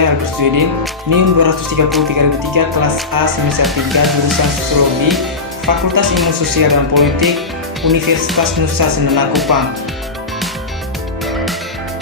saya Albert Swedin, NIM 233-2003, kelas A semester 3, jurusan Sosiologi, Fakultas Ilmu Sosial dan Politik, Universitas Nusa Sendana Kupang.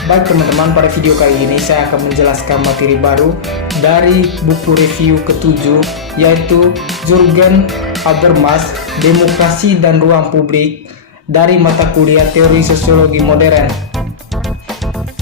Baik teman-teman, pada video kali ini saya akan menjelaskan materi baru dari buku review ke-7, yaitu Jürgen Habermas, Demokrasi dan Ruang Publik, dari mata kuliah Teori Sosiologi Modern.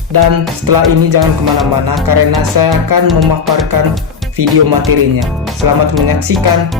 Dan setelah ini jangan kemana-mana karena saya akan memaparkan video materinya. Selamat menyaksikan.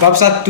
Bab 1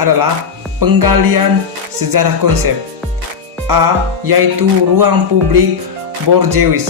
adalah penggalian sejarah konsep. A, yaitu ruang publik Bourdieuis.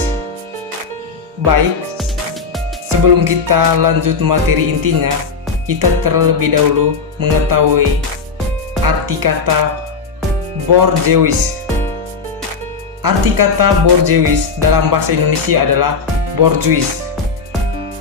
Baik, sebelum kita lanjut materi intinya, kita terlebih dahulu mengetahui arti kata Bourdieuis. Arti kata Bourdieuis dalam bahasa Indonesia adalah bourgeois.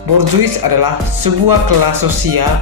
Bourgeois adalah sebuah kelas sosial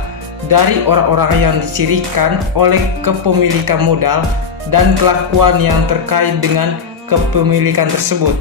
dari orang-orang yang dicirikan oleh kepemilikan modal dan kelakuan yang terkait dengan kepemilikan tersebut.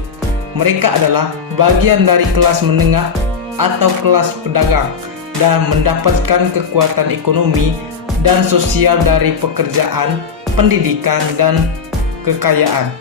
Mereka adalah bagian dari kelas menengah atau kelas pedagang dan mendapatkan kekuatan ekonomi dan sosial dari pekerjaan, pendidikan, dan kekayaan.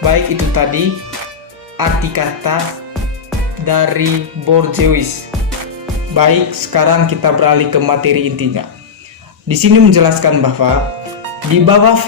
Baik, itu tadi arti kata dari Bourdieuis. Baik, sekarang kita beralih ke materi intinya. Di sini menjelaskan bahwa di bawah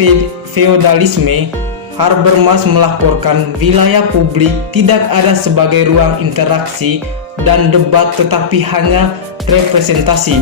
feodalisme, Habermas melaporkan wilayah publik tidak ada sebagai ruang interaksi dan debat tetapi hanya representasi.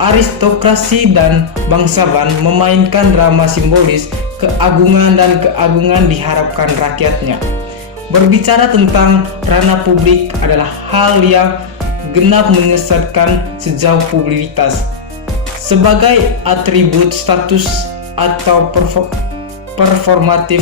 Aristokrasi dan bangsawan memainkan drama simbolis keagungan dan keagungan diharapkan rakyatnya. Berbicara tentang ranah publik adalah hal yang genap menyesatkan sejauh publikitas. Sebagai atribut status atau performatif,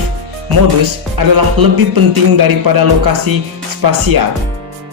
modus adalah lebih penting daripada lokasi spasial.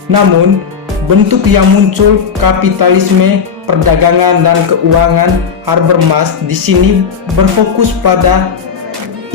Namun, bentuk yang muncul kapitalisme, perdagangan, dan keuangan Habermas di sini berfokus pada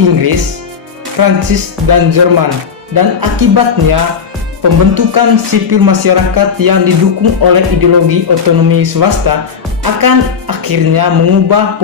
Inggris, Prancis, dan Jerman, dan akibatnya pembentukan sipil masyarakat yang didukung oleh ideologi otonomi swasta akan akhirnya mengubah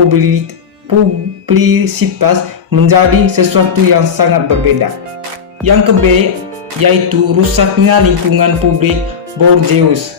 publisitas menjadi sesuatu yang sangat berbeda. Yang ke-B, yaitu rusaknya lingkungan publik Bourdieuis.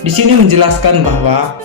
Di sini menjelaskan bahwa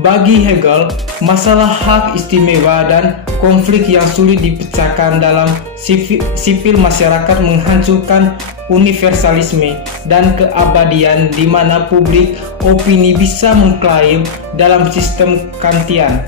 bagi Hegel, masalah hak istimewa dan konflik yang sulit dipecahkan dalam sipil masyarakat menghancurkan universalisme dan keabadian di mana publik opini bisa mengklaim dalam sistem Kantian.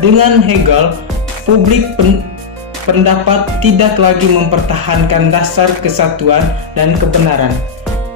Dengan Hegel, publik pendapat tidak lagi mempertahankan dasar kesatuan dan kebenaran.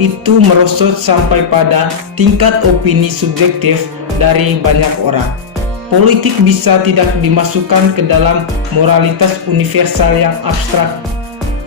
Itu merosot sampai pada tingkat opini subjektif dari banyak orang. Politik bisa tidak dimasukkan ke dalam moralitas universal yang abstrak.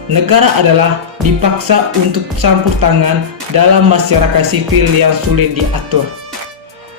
Negara adalah dipaksa untuk campur tangan dalam masyarakat sipil yang sulit diatur.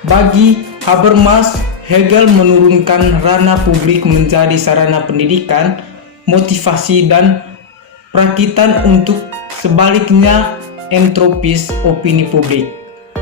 Bagi Habermas, Hegel menurunkan ranah publik menjadi sarana pendidikan, motivasi, dan perakitan untuk sebaliknya entropis opini publik.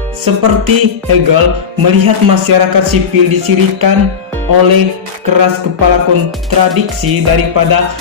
Seperti Hegel melihat masyarakat sipil dicirikan oleh keras kepala kontradiksi daripada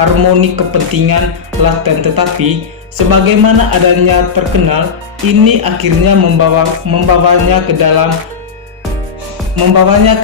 harmoni kepentingan laten, tetapi sebagaimana adanya terkenal, ini akhirnya membawanya ke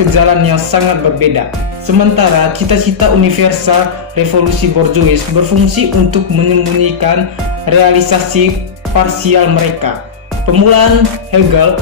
jalan yang sangat berbeda. Sementara cita-cita universal revolusi Bourdieuis berfungsi untuk menyembunyikan realisasi parsial mereka. Pemulaan Hegel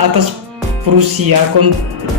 atas Prusia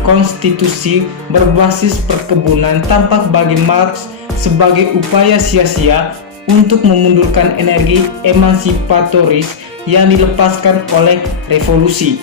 konstitusi berbasis perkebunan tampak bagi Marx sebagai upaya sia-sia untuk memundurkan energi emansipatoris yang dilepaskan oleh revolusi.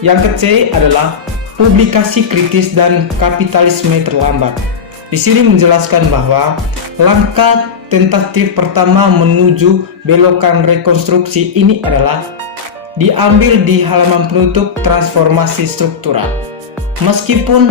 Yang ke-C adalah publikasi kritis dan kapitalisme terlambat. Di sini menjelaskan bahwa langkah tentatif pertama menuju belokan rekonstruksi ini adalah diambil di halaman penutup transformasi struktural. Meskipun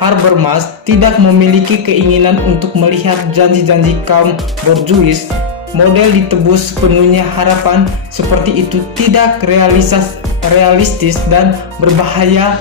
Habermas tidak memiliki keinginan untuk melihat janji-janji kaum borjuis model ditebus sepenuhnya. Harapan seperti itu tidak realistis dan berbahaya.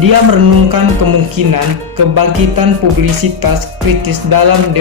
Dia merenungkan kemungkinan kebangkitan publisitas kritis dalam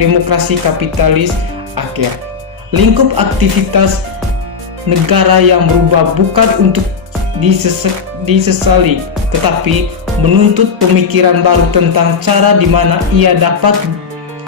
demokrasi kapitalis akhir. Lingkup aktivitas negara yang berubah bukan untuk disesali, tetapi menuntut pemikiran baru tentang cara di mana ia dapat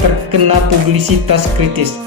terkena publisitas kritis.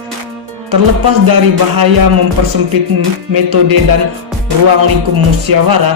Terlepas dari bahaya mempersempit metode dan ruang lingkup musyawarah,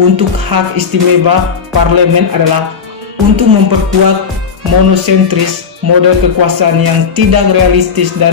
untuk hak istimewa parlemen adalah untuk memperkuat monosentris model kekuasaan yang tidak realistis dan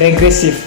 regresif.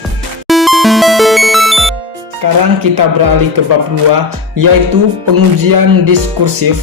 Sekarang kita beralih ke bab 2, yaitu pengujian diskursif,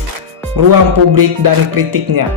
ruang publik dan kritiknya.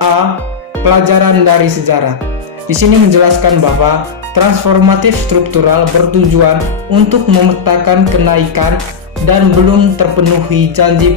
A. Pelajaran dari sejarah. Di sini menjelaskan bahwa transformatif struktural bertujuan untuk memetakan kenaikan dan belum terpenuhi janji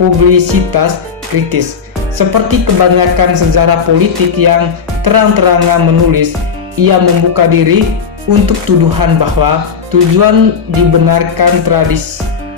publisitas kritis. Seperti kebanyakan sejarah politik yang terang-terangan menulis, ia membuka diri untuk tuduhan bahwa tujuan dibenarkan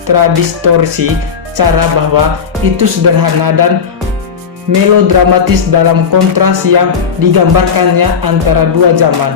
tradistorsi cara bahwa itu sederhana dan melodramatis dalam kontras yang digambarkannya antara dua zaman,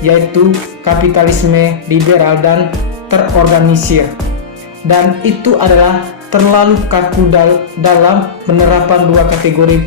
yaitu kapitalisme liberal dan terorganisir. Dan itu adalah terlalu kaku dalam penerapan dua kategori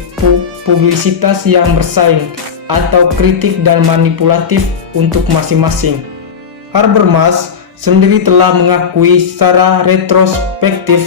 publisitas yang bersaing atau kritik dan manipulatif untuk masing-masing. Habermas sendiri telah mengakui secara retrospektif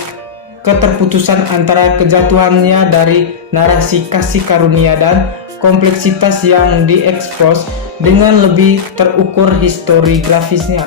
keterputusan antara kejatuhannya dari narasi kasih karunia dan kompleksitas yang diekspos dengan lebih terukur historiografisnya.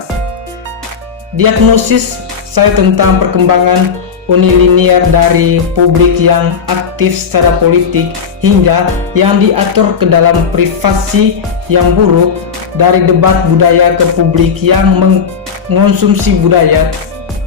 Diagnosis saya tentang perkembangan unilinear dari publik yang aktif secara politik hingga yang diatur ke dalam privasi yang buruk, dari debat budaya ke publik yang mengonsumsi budaya,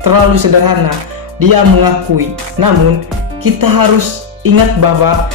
terlalu sederhana, dia mengakui. Namun kita harus ingat bahwa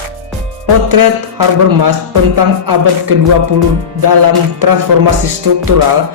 potret Habermas tentang abad ke-20 dalam transformasi struktural,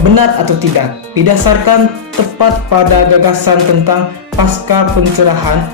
benar atau tidak, didasarkan tepat pada gagasan tentang pasca pencerahan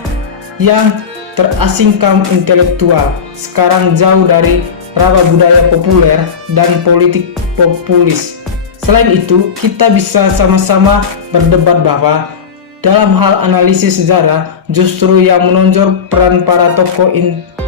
yang terasingkan intelektual, sekarang jauh dari raba budaya populer dan politik populis. Selain itu, kita bisa sama-sama berdebat bahwa dalam hal analisis sejarah, justru yang menonjol peran para tokoh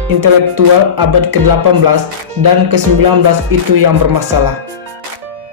intelektual abad ke-18 dan ke-19 itu yang bermasalah.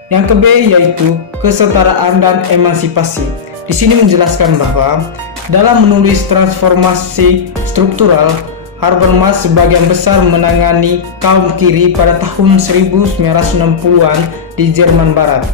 Yang ke B yaitu kesetaraan dan emansipasi. Di sini menjelaskan bahwa dalam menulis transformasi struktural, Habermas sebagian besar menangani kaum kiri pada tahun 1960-an di Jerman Barat.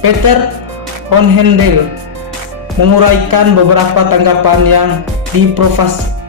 Peter Hohenheil menguraikan beberapa tanggapan yang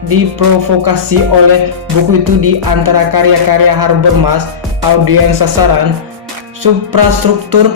diprovokasi oleh buku itu. Di antara karya-karya Habermas, audiens sasaran suprastruktur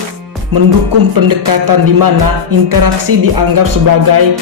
mendukung pendekatan di mana interaksi dianggap sebagai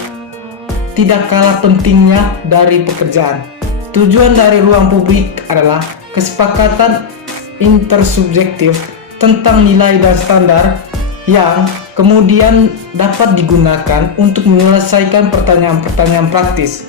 tidak kalah pentingnya dari pekerjaan. Tujuan dari ruang publik adalah kesepakatan intersubjektif tentang nilai dan standar yang kemudian dapat digunakan untuk menyelesaikan pertanyaan-pertanyaan praktis.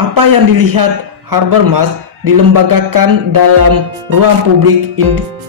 Apa yang dilihat Habermas dilembagakan dalam ruang publik,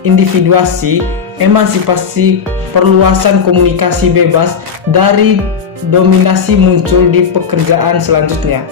individuasi, emansipasi, perluasan komunikasi bebas dari dominasi muncul di pekerjaan selanjutnya.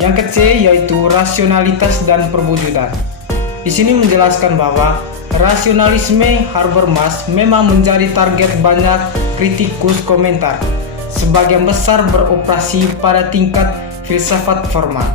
Yang ke C yaitu rasionalitas dan perwujudan. Di sini menjelaskan bahwa rasionalisme Habermas memang menjadi target banyak kritikus komentar. Sebagian besar beroperasi pada tingkat filsafat formal.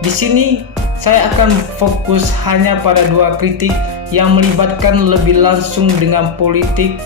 Di sini saya akan fokus hanya pada dua kritik yang melibatkan lebih langsung dengan politik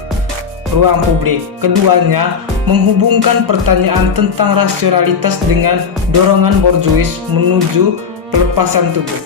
ruang publik. Keduanya menghubungkan pertanyaan tentang rasionalitas dengan dorongan borjuis menuju pelepasan tubuh,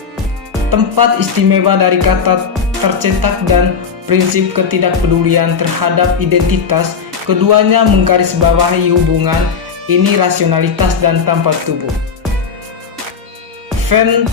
tempat istimewa dari kata tercetak dan prinsip ketidakpedulian terhadap identitas. Keduanya menggarisbawahi hubungan ini rasionalitas dan tanpa tubuh. Van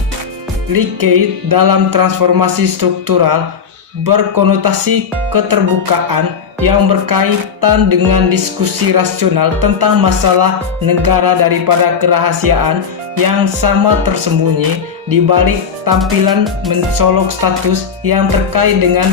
Leakage dalam transformasi struktural berkonotasi keterbukaan yang berkaitan dengan diskusi rasional tentang masalah negara daripada kerahasiaan yang sama tersembunyi di balik tampilan mencolok status yang terkait dengan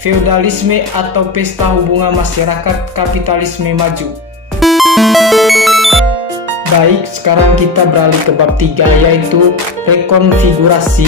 feodalisme atau pesta hubungan masyarakat kapitalisme maju. Baik, sekarang kita beralih ke bab 3, yaitu rekonfigurasi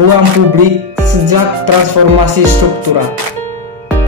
ruang publik sejak transformasi struktural.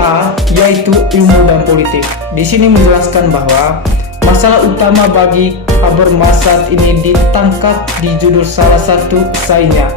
A, yaitu ilmu dan politik. Di sini menjelaskan bahwa masalah utama bagi Habermas saat ini ditangkap di judul salah satu esainya,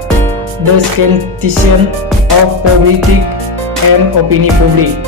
The Scintillation of Politics and Opini Publik.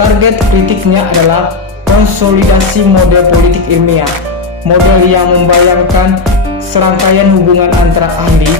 Target kritiknya adalah konsolidasi model politik ilmiah, model yang membayangkan serangkaian hubungan antara ahli,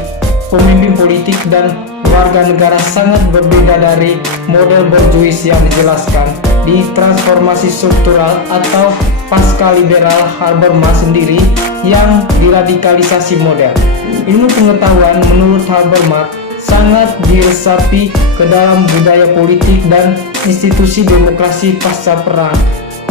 pemimpin politik, dan warga negara sangat berbeda dari model borjuis yang dijelaskan di transformasi struktural atau pasca liberal Habermas sendiri yang diradikalisasi model. Ilmu pengetahuan menurut Habermas sangat diresapi ke dalam budaya politik dan institusi demokrasi pasca perang,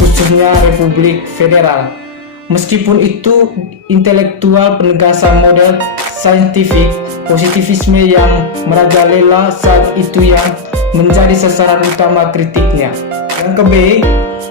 khususnya Republik Federal. Meskipun itu, intelektual penegasan model saintifik positivisme yang merajalela saat itu yang menjadi sasaran utama kritiknya. Yang ke B,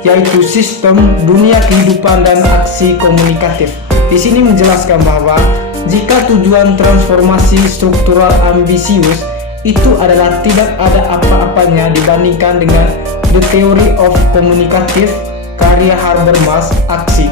yaitu sistem dunia kehidupan dan aksi komunikatif. Di sini menjelaskan bahwa jika tujuan transformasi struktural ambisius itu adalah tidak ada apa-apanya dibandingkan dengan The Theory of Communicative karya Habermas aksi.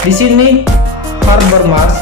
Di sini Habermas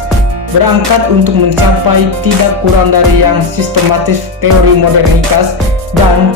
berangkat untuk mencapai tidak kurang dari yang sistematis teori modernitas dan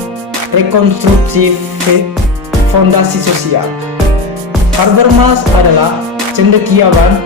rekonstruksi fondasi sosial. Habermas adalah cendekiawan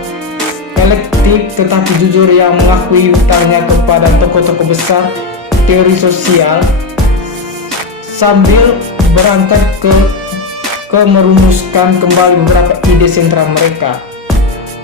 elektif tetapi jujur yang mengakui hutangnya kepada tokoh-tokoh besar teori sosial sambil berangkat ke merumuskan kembali beberapa ide sentral mereka.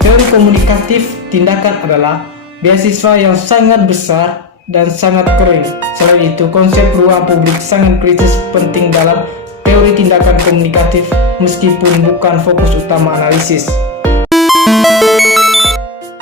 Teori komunikatif tindakan adalah beasiswa yang sangat besar dan sangat kering. Selain itu, konsep ruang publik sangat kritis penting dalam teori tindakan komunikatif meskipun bukan fokus utama analisis.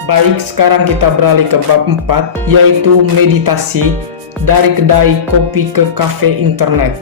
Baik, sekarang kita beralih ke bab 4, yaitu meditasi dari kedai kopi ke kafe internet.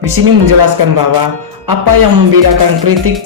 Di sini menjelaskan bahwa apa yang membedakan kritik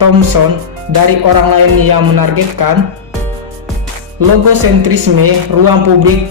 Thomson dari orang lain yang menargetkan logosentrisme ruang publik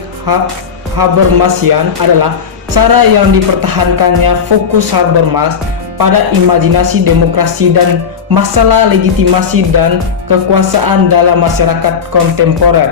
Habermasian adalah cara yang dipertahankannya fokus Habermas pada imajinasi demokrasi dan masalah legitimasi dan kekuasaan dalam masyarakat kontemporer.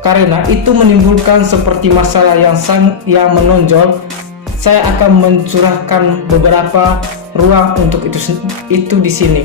Karena itu menimbulkan seperti masalah yang menonjol, saya akan mencurahkan beberapa ruang untuk itu di sini.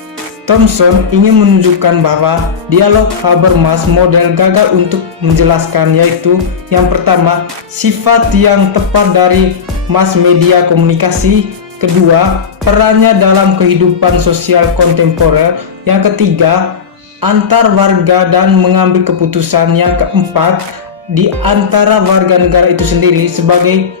Thomson ingin menunjukkan bahwa dialog Habermas model gagal untuk menjelaskan, yaitu yang pertama, sifat yang tepat dari mass media komunikasi, kedua, perannya dalam kehidupan sosial kontemporer, yang ketiga, antar warga dan mengambil keputusan, yang keempat, di antara warga negara itu sendiri sebagai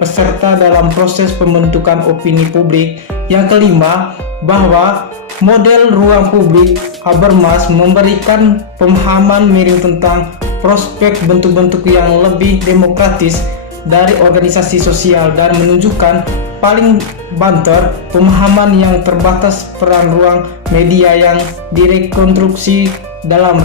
peserta dalam proses pembentukan opini publik, yang kelima, bahwa model ruang publik Habermas memberikan pemahaman miring tentang prospek bentuk-bentuk yang lebih demokratis dari organisasi sosial dan menunjukkan paling banter pemahaman yang terbatas peran ruang media yang direkonstruksi dalam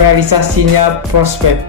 realisasinya prospek.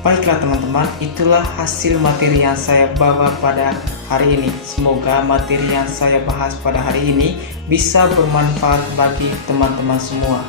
Baiklah teman-teman, itulah hasil materi yang saya bawa pada hari ini. Semoga materi yang saya bahas pada hari ini bisa bermanfaat bagi teman-teman semua.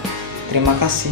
Terima kasih.